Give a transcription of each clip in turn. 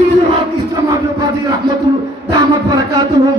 আজিজুল হক ইসলাম আব্দুল রহমতুল দামাত বারাকাতুহুম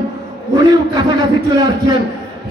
উনিও কাছাকাছি চলে আসছেন।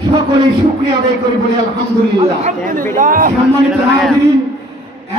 সকলেই শুকরিয়া আদায় করি বলি আলহামদুলিল্লাহ। সম্মানিত হাজিরিন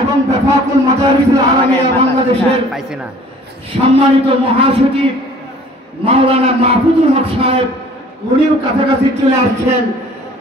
এবং বেফাকুল মাদারিসুল আলামিয়া বাংলাদেশের সম্মানিত মহাসচিব মাওলানা মাহফুজুল হক সাহেব উনিও কাছাকাছি চলে আসছেন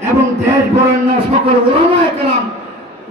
এবং দেশ বরেণ্য সকল উলামায়ে কেরাম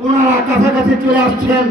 ওনারা কাছাকাছি চলে আসছেন।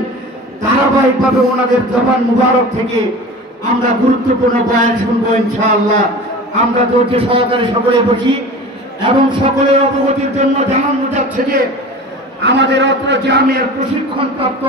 ধারাবাহিকভাবে ওনাদের জবান মুবারক থেকে আমরা গুরুত্বপূর্ণ বয়ান শুনবো ইনশাআল্লাহ। আমরা ধৈর্য সহকারে সকলে বসি এবং সকলের অবগতির জন্য জানানো যাচ্ছে যে আমাদের অত্র জামিয়ার প্রশিক্ষণপ্রাপ্ত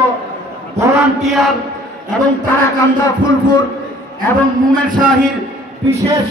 ভলান্টিয়ার এবং তারাকান্দা ফুলপুর এবং মুমেন শাহীর বিশেষ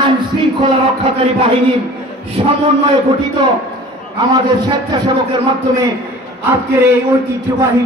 আইন শৃঙ্খলা রক্ষাকারী বাহিনীর সমন্বয়ে গঠিত আমাদের স্বেচ্ছাসেবকের মাধ্যমে আজকের এই ঐতিহ্যবাহী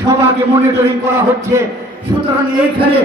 সভাকে মনিটরিং করা হচ্ছে। সুতরাং এইখানে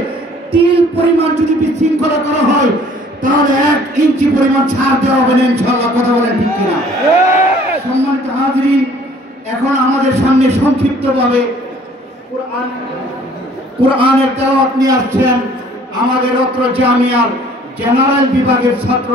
তিল পরিমাণ যদি বিশৃঙ্খলা করা হয় তাহলে 1 ইঞ্চি পরিমাণ ছাড় দেওয়া হবে না ইনশাআল্লাহ। কথা বলেন ঠিক কিনা? সম্মানিত হাজিরিন, এখন আমাদের সামনে সংক্ষিপ্তভাবে কোরআনের তেলাওয়াত নিয়ে আসছেন আমাদের অত্র জামিয়ার জেনারেল বিভাগের ছাত্র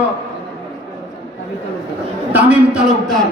তামিম তালুকদার।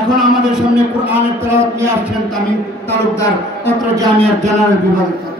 এখন আমাদের সামনে কোরআনের তেলাওয়াত নিয়ে আসছেন তামিম তালুকদার, অত্র জামিয়ার জেনারেল বিভাগের ছাত্র।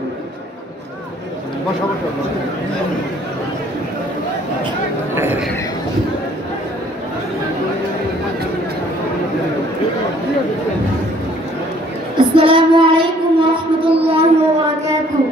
আসসালামু আলাইকুম ওয়া রাহমাতুল্লাহি ওয়া বারাকাতুহু।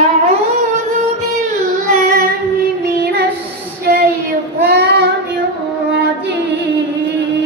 আউযু বিল্লাহি মিনাশ শাইতানির রাজীম।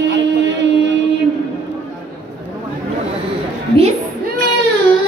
বিসমিল্লাহির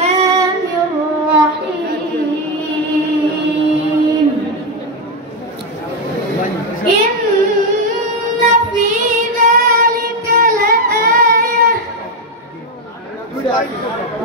রাহমানির রাহিম।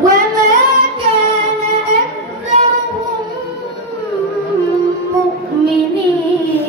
وما كان أكثرهم مؤمنين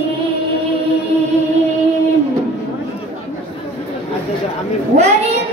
وإن